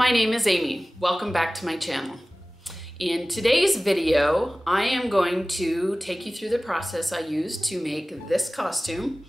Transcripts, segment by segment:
my name is Amy. Welcome back to my channel. In today's video, I am going to take you through the process I used to make this costume,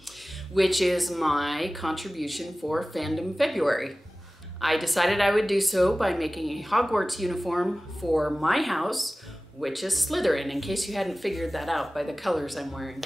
which is my contribution for Fandom February. I decided I would do so by making a Hogwarts uniform for my house, which is Slytherin, in case you hadn't figured that out by the colors I'm wearing.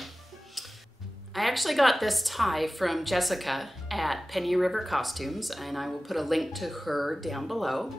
I actually got this tie from Jessica at Penny River Costumes, and I will put a link to her down below.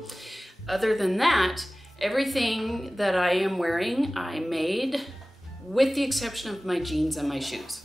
Other than that, everything that I am wearing, I made with the exception of my jeans and my shoes.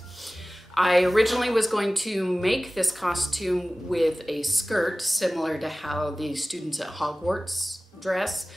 I originally was going to make this costume with a skirt similar to how the students at Hogwarts dress,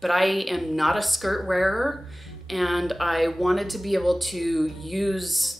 but I am not a skirt wearer, and I wanted to be able to use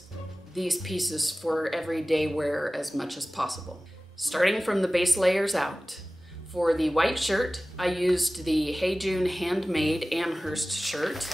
these pieces for everyday wear as much as possible. Starting from the base layers out. For the white shirt, I used the Hey June handmade Amherst shirt.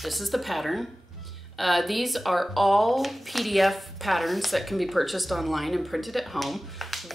This is the pattern. These are all PDF patterns that can be purchased online and printed at home,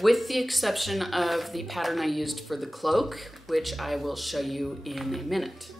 with the exception of the pattern I used for the cloak, which I will show you in a minute.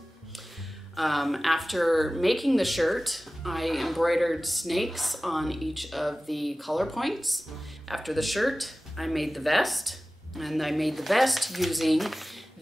After making the shirt, I embroidered snakes on each of the collar points. After the shirt, I made the vest, and I made the vest using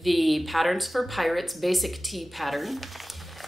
the Patterns for Pirates basic tee pattern.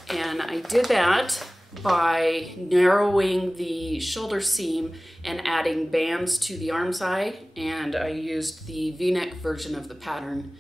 And I did that by narrowing the shoulder seam and adding bands to the arm side, and I used the V-neck version of the pattern.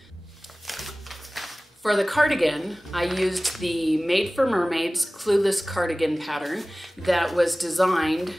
For the cardigan, I used the Made for Mermaids Clueless cardigan pattern that was designed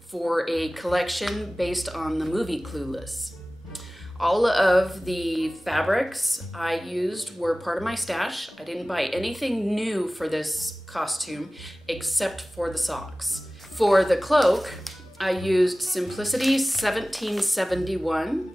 for a collection based on the movie Clueless. All of the fabrics I used were part of my stash. I didn't buy anything new for this costume except for the socks. For the cloak, I used Simplicity 1771,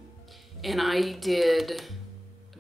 and I did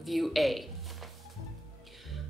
View A.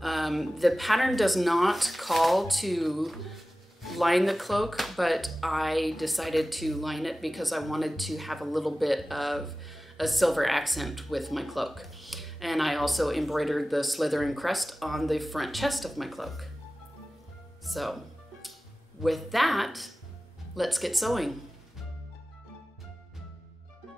The pattern does not call to line the cloak, but I decided to line it because I wanted to have a little bit of a silver accent with my cloak. And I also embroidered the Slytherin crest on the front chest of my cloak. So with that, let's get sewing.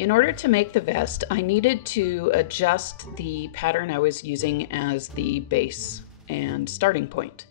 In order to make the vest, I needed to adjust the pattern I was using as the base and starting point.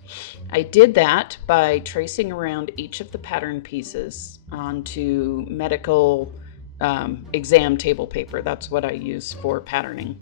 I did that by tracing around each of the pattern pieces onto medical exam table paper. That's what I use for patterning.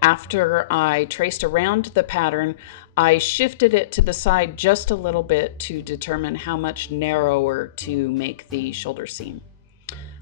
After I traced around the pattern, I shifted it to the side just a little bit to determine how much narrower to make the shoulder seam.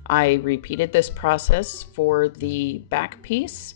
I repeated this process for the back piece.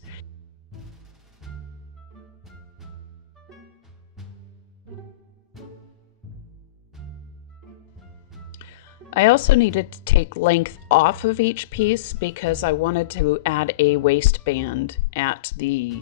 I also needed to take length off of each piece because I wanted to add a waistband at the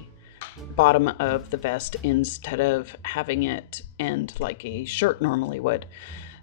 bottom of the vest instead of having it end like a shirt normally would.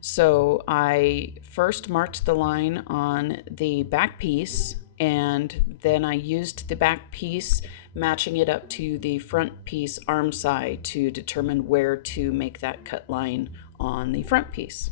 So I first marked the line on the back piece, and then I used the back piece matching it up to the front piece arm side to determine where to make that cut line on the front piece.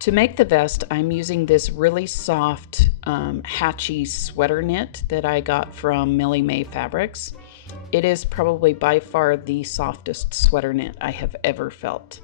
To make the vest, I'm using this really soft hatchy sweater knit that I got from Mily Mae Fabrics. It is probably by far the softest sweater knit I have ever felt.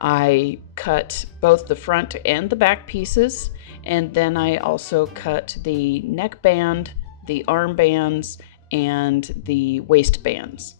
I cut both the front and the back pieces, and then I also cut the neckband, the arm bands, and the waistbands.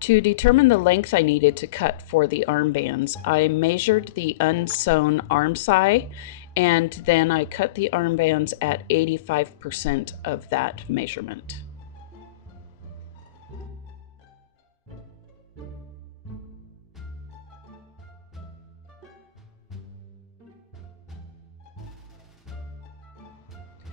To determine the length I needed to cut for the armbands, I measured the unsewn arm side, and then I cut the armbands at 85% of that measurement.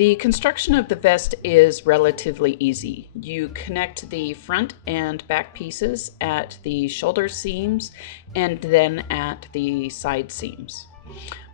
The construction of the vest is relatively easy. You connect the front and back pieces at the shoulder seams and then at the side seams.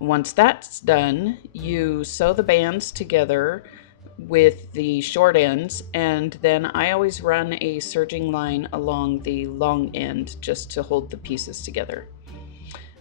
Once that's done, you sew the bands together with the short ends, and then I always run a serging line along the long end just to hold the pieces together.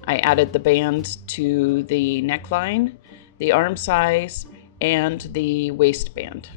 I added the band to the neckline, the arm size, and the waistband.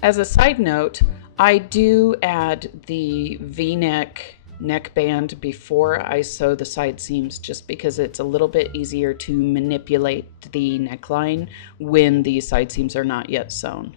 As a side note, I do add the V-neck neckband before I sew the side seams, just because it's a little bit easier to manipulate the neckline when the side seams are not yet sewn.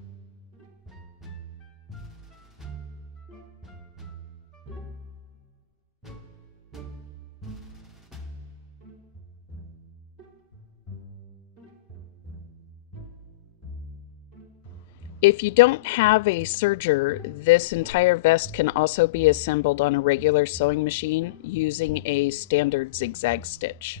If you don't have a serger, this entire vest can also be assembled on a regular sewing machine using a standard zigzag stitch.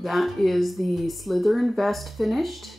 That is the Slytherin vest finished,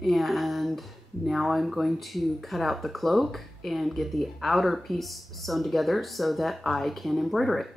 and now I'm going to cut out the cloak and get the outer piece sewn together so that I can embroider it.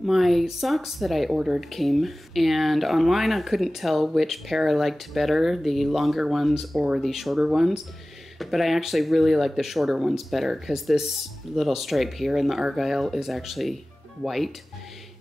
My socks that I ordered came, and online I couldn't tell which pair I liked better, the longer ones or the shorter ones. But I actually really like the shorter ones better because this little stripe here in the argyle is actually white,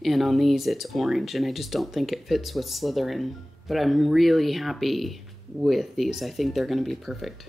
and on these it's orange, and I just don't think it fits with Slytherin. But I'm really happy with these. I think they're going to be perfect.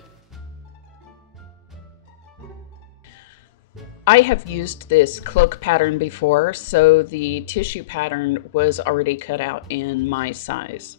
I have used this cloak pattern before, so the tissue pattern was already cut out in my size.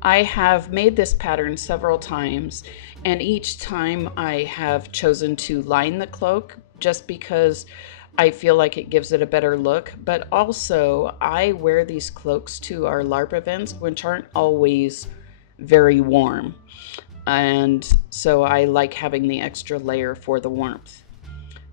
I have made this pattern several times, and each time I have chosen to line the cloak just because I feel like it gives it a better look, but also I wear these cloaks to our LARP events, which aren't always very warm, and so I like having the extra layer for the warmth.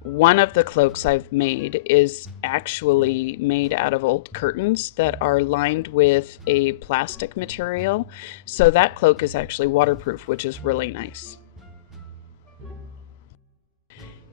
One of the cloaks I've made is actually made out of old curtains that are lined with a plastic material. So that cloak is actually waterproof, which is really nice.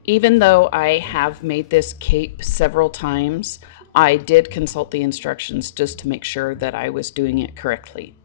Even though I have made this cape several times, I did consult the instructions just to make sure that I was doing it correctly.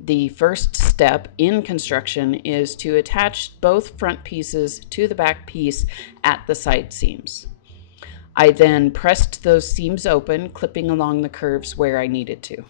The first step in construction is to attach both front pieces to the back piece at the side seams. I then pressed those seams open, clipping along the curves where I needed to.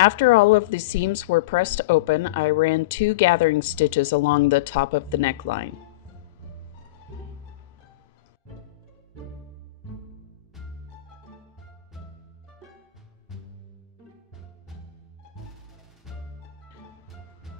After all of the seams were pressed open, I ran 2 gathering stitches along the top of the neckline.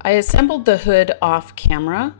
I assembled the hood off camera,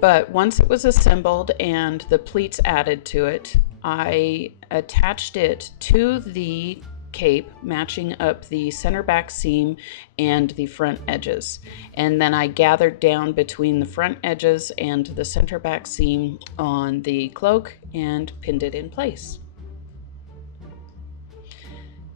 but once it was assembled and the pleats added to it, I attached it to the cape, matching up the center back seam and the front edges. And then I gathered down between the front edges and the center back seam on the cloak and pinned it in place.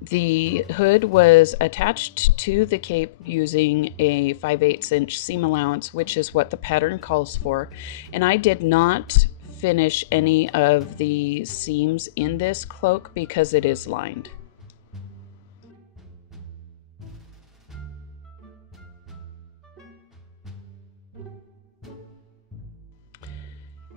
The hood was attached to the cape using a 5/8 inch seam allowance, which is what the pattern calls for. And I did not finish any of the seams in this cloak because it is lined.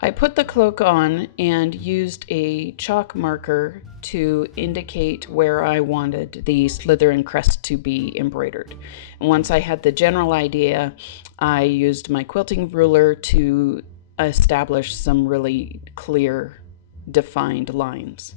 I put the cloak on and used a chalk marker to indicate where I wanted the Slytherin crest to be embroidered. And once I had the general idea, I used my quilting ruler to establish some really clear, defined lines.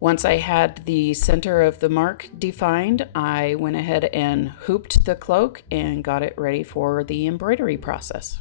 Once I had the center of the mark defined, I went ahead and hooped the cloak and got it ready for the embroidery process.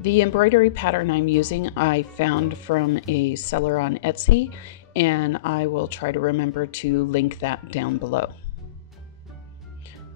The embroidery pattern I'm using I found from a seller on Etsy, and I will try to remember to link that down below.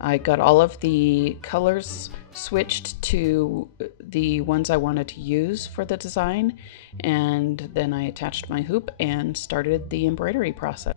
I got all of the colors switched to the ones I wanted to use for the design, and then I attached my hoop and started the embroidery process.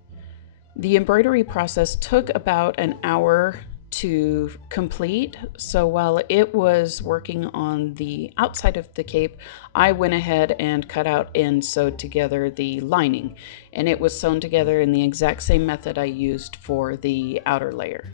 The embroidery process took about an hour to complete, so while it was working on the outside of the cape, I went ahead and cut out and sewed together the lining, and it was sewn together in the exact same method I used for the outer layer.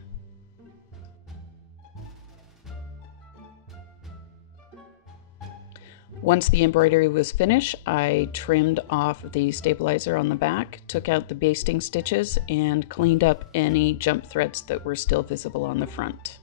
Once the embroidery was finished, I trimmed off the stabilizer on the back, took out the basting stitches, and cleaned up any jump threads that were still visible on the front.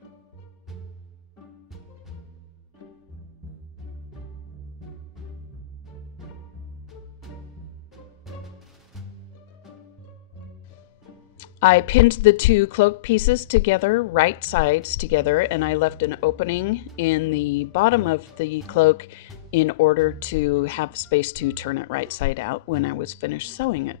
I pinned the two cloak pieces together, right sides together, and I left an opening in the bottom of the cloak in order to have space to turn it right side out when I was finished sewing it.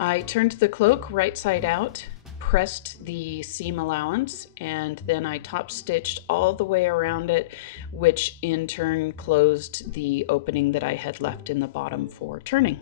I turned the cloak right side out, pressed the seam allowance, and then I top stitched all the way around it, which in turn closed the opening that I had left in the bottom for turning.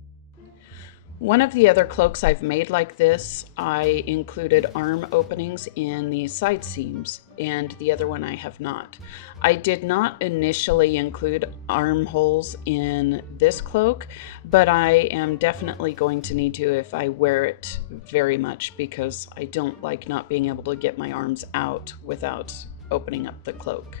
One of the other cloaks I've made like this, I included arm openings in the side seams, and the other one I have not. I did not initially include armholes in this cloak, but I am definitely going to need to if I wear it very much, because I don't like not being able to get my arms out without opening up the cloak.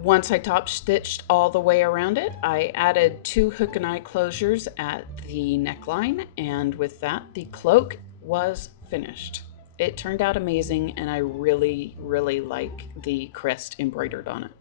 Once I top stitched all the way around it, I added 2 hook and eye closures at the neckline, and with that, the cloak was finished. It turned out amazing, and I really, really like the crest embroidered on it.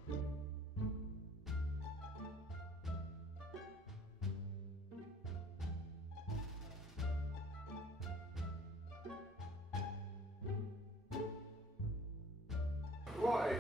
Right.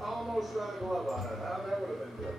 Almost got a glove on it. That would have been good.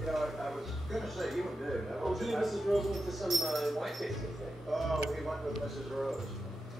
You know, I was going to say, you did. Oh, me and Mrs. Rose went to some wine tasting thing. Oh, we went with Mrs. Rose.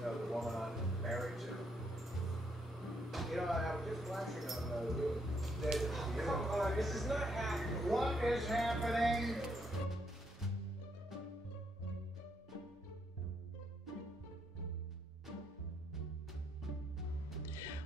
You know, the woman I'm married to. You know, I was just flashing on Come on, this is not happening. What is happening?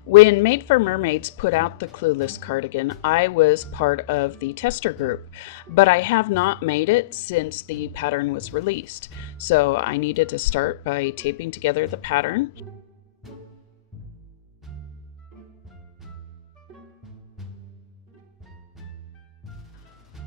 When Made for Mermaids put out the Clueless cardigan, I was part of the tester group, but I have not made it since the pattern was released. So I needed to start by taping together the pattern.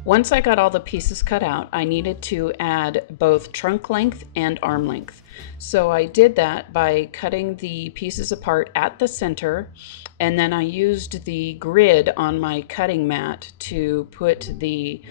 Once I got all the pieces cut out, I needed to add both trunk length and arm length. So I did that by cutting the pieces apart at the center And then I used the grid on my cutting mat to put the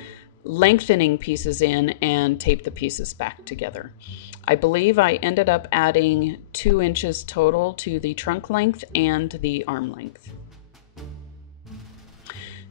lengthening pieces in and tape the pieces back together. I believe I ended up adding 2 inches total to the trunk length and the arm length.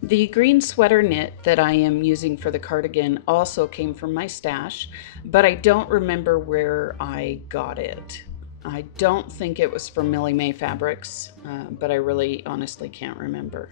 The green sweater knit that I am using for the cardigan also came from my stash, but I don't remember where I got it. I don't think it was from Mily Mae Fabrics, but I really honestly can't remember.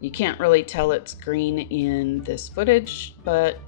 You can't really tell it's green in this footage, but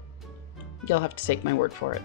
you'll have to take my word for it.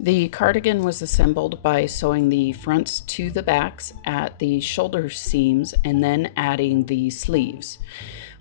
The cardigan was assembled by sewing the fronts to the backs at the shoulder seams and then adding the sleeves.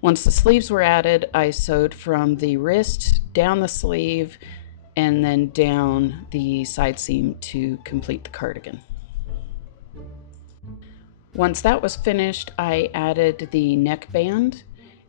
Once the sleeves were added, I sewed from the wrist down the sleeve and then down the side seam to complete the cardigan. Once that was finished, I added the neckband,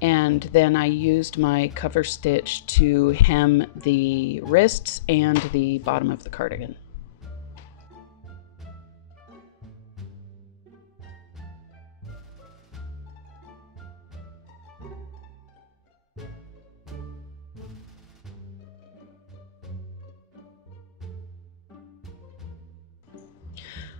and then I used my cover stitch to hem the wrists and the bottom of the cardigan.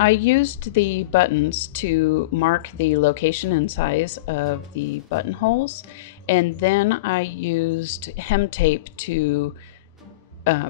I used the buttons to mark the location and size of the buttonholes, and then I used hem tape to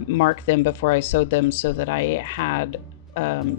mark them before I sewed them so that I had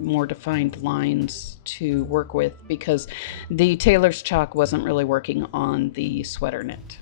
more defined lines to work with, because the tailor's chalk wasn't really working on the sweater knit.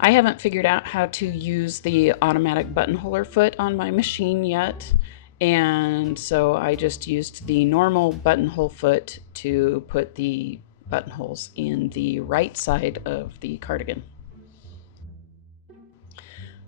I haven't figured out how to use the automatic buttonholer foot on my machine yet, and so I just used the normal buttonhole foot to put the buttonholes in the right side of the cardigan.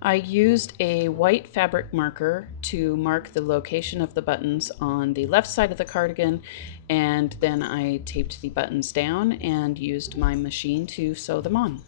I used a white fabric marker to mark the location of the buttons on the left side of the cardigan, and then I taped the buttons down and used my machine to sew them on.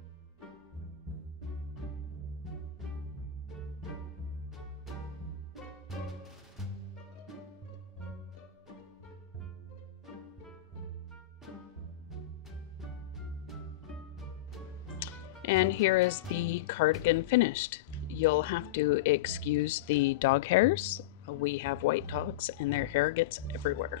And here is the cardigan finished. You'll have to excuse the dog hairs. We have white dogs and their hair gets everywhere.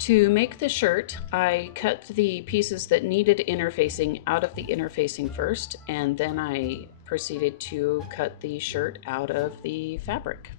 To make the shirt, I cut the pieces that needed interfacing out of the interfacing first, and then I proceeded to cut the shirt out of the fabric.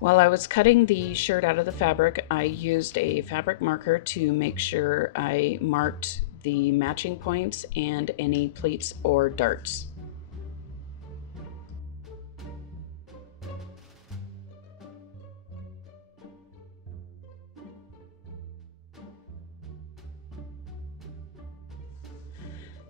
While I was cutting the shirt out of the fabric, I used a fabric marker to make sure I marked the matching points and any pleats or darts.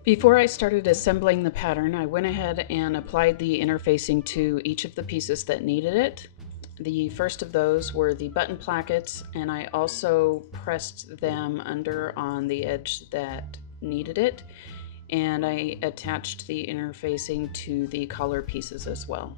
Before I started assembling the pattern, I went ahead and applied the interfacing to each of the pieces that needed it. The first of those were the button plackets, and I also pressed them under on the edge that needed it, and I attached the interfacing to the collar pieces as well.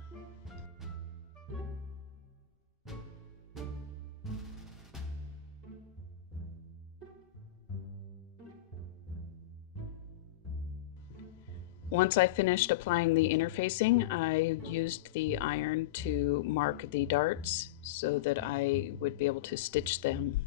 Once I finished applying the interfacing, I used the iron to mark the darts so that I would be able to stitch them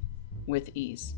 with ease.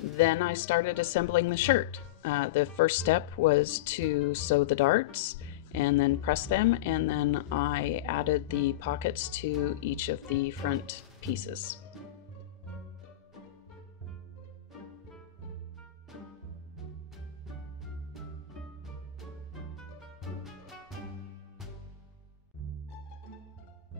Then I started assembling the shirt. The first step was to sew the darts and then press them, and then I added the pockets to each of the front pieces.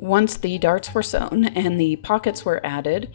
Once the darts were sewn and the pockets were added,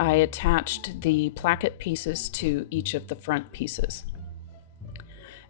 I attached the placket pieces to each of the front pieces.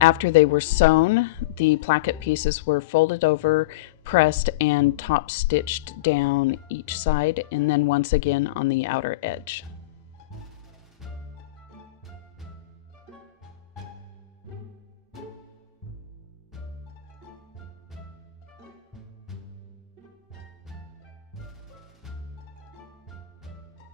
After they were sewn, the placket pieces were folded over, pressed, and top stitched down each side, and then once again on the outer edge.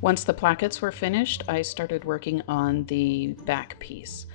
Once the plackets were finished, I started working on the back piece.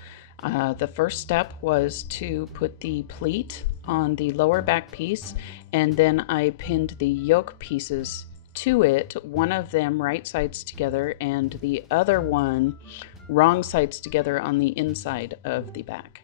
The first step was to put the pleat on the lower back piece, and then I pinned the yoke pieces to it, one of them right sides together and the other one wrong sides together on the inside of the back.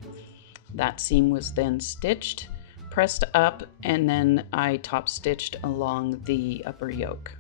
That seam was then stitched, pressed up, and then I top stitched along the upper yoke.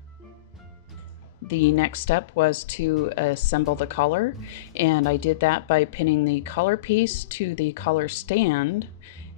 The next step was to assemble the collar, and I did that by pinning the collar piece to the collar stand.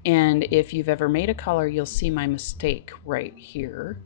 And if you've ever made a collar, you'll see my mistake right here.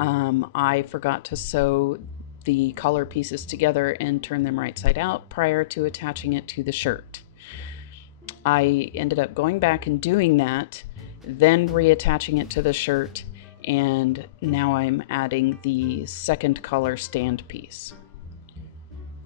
I forgot to sew the collar pieces together and turn them right side out prior to attaching it to the shirt. I ended up going back and doing that, then reattaching it to the shirt, and now I'm adding the second collar stand piece.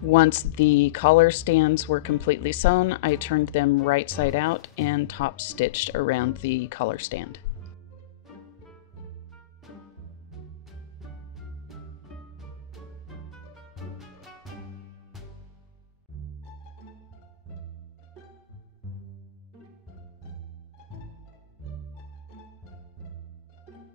Once the collar stands were completely sewn, I turned them right side out and top stitched around the collar stand.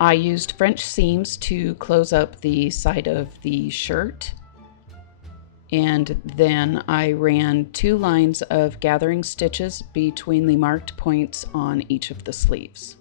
I used French seams to close up the side of the shirt, and then I ran 2 lines of gathering stitches between the marked points on each of the sleeves.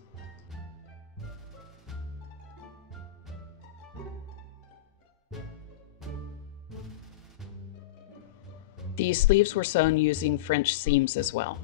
The sleeves were sewn using French seams as well.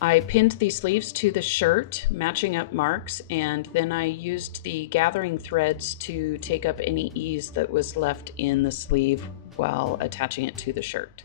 I pinned the sleeves to the shirt, matching up marks, and then I used the gathering threads to take up any ease that was left in the sleeve while attaching it to the shirt.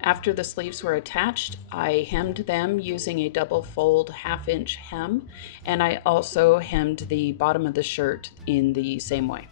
After the sleeves were attached, I hemmed them using a double fold 1/2 inch hem, and I also hemmed the bottom of the shirt in the same way.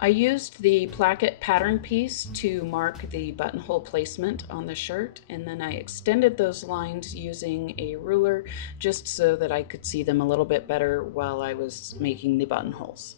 I used the placket pattern piece to mark the buttonhole placement on the shirt, and then I extended those lines using a ruler just so that I could see them a little bit better while I was making the buttonholes.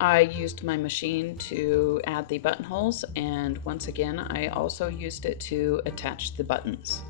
I used my machine to add the buttonholes, and once again I also used it to attach the buttons.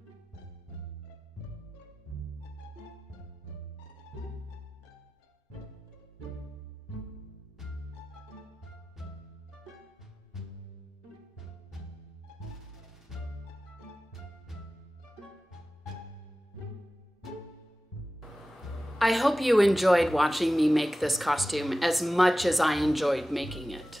I hope you enjoyed watching me make this costume as much as I enjoyed making it.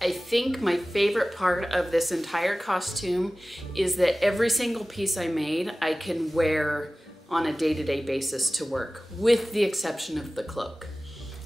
I think my favorite part of this entire costume is that every single piece I made I can wear on a day-to-day basis to work, with the exception of the cloak.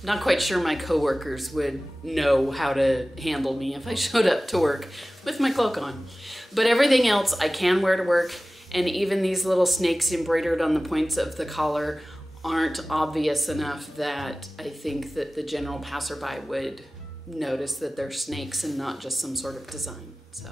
Not quite sure my coworkers would know how to handle me if I showed up to work with my cloak on. But everything else I can wear to work, and even these little snakes embroidered on the points of the collar aren't obvious enough that I think that the general passerby would notice that they're snakes and not just some sort of design. So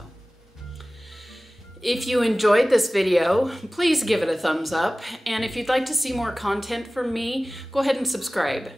if you enjoyed this video, please give it a thumbs up. And if you'd like to see more content from me, go ahead and subscribe.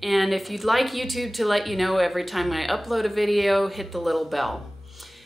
And if you'd like YouTube to let you know every time I upload a video, hit the little bell.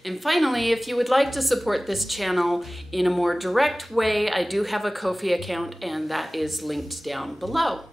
And finally, if you would like to support this channel in a more direct way, I do have a Ko-fi account, and that is linked down below.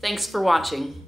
Thanks for watching.